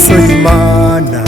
amaso y'Imana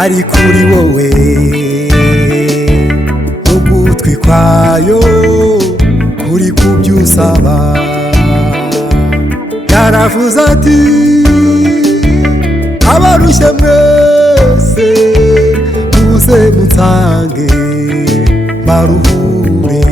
ari kuri wowe, ugutwi kwayo kuri kubyusaba. Yaravuze ati abarushye mwese muze munsange baruhure.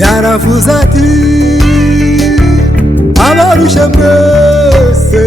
Yaravuze ati abarushye mwese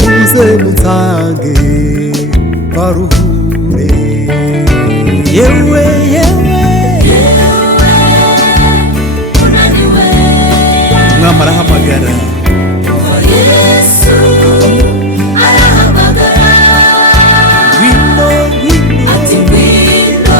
muze munsange baruhure. Yewe unaniwe, Umwami arahamagara, Yesu arahamagara, ngwino ati ngwino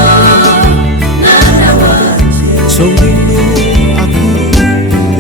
mwana wanje, so ngwino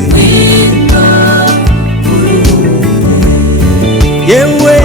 ngwino yewe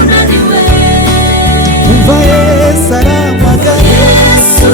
unaniwe, umva Yesu arahamagara, Yesu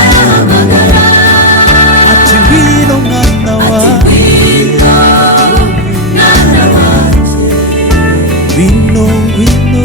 arahamagara, ati ngwino mwana wanjye, ngwino mwana wanje, ngwino ngwino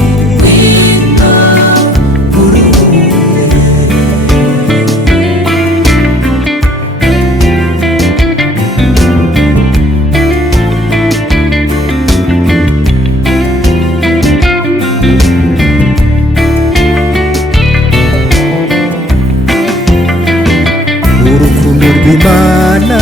urukundo rw'Imana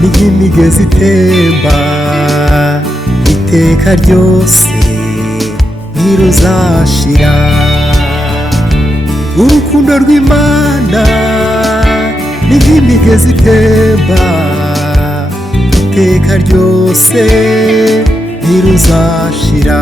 ni nk'imigezi itemba iteka ryose ntiruzashira. Urukundo rw'Imana ni nk'imigezi itemba iteka ryose ntiruzashira.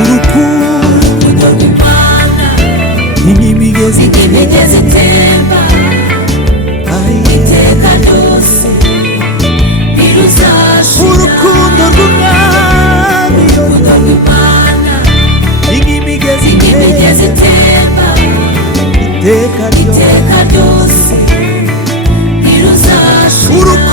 Urukundo rw'Imana ni nk'imigezi imigezi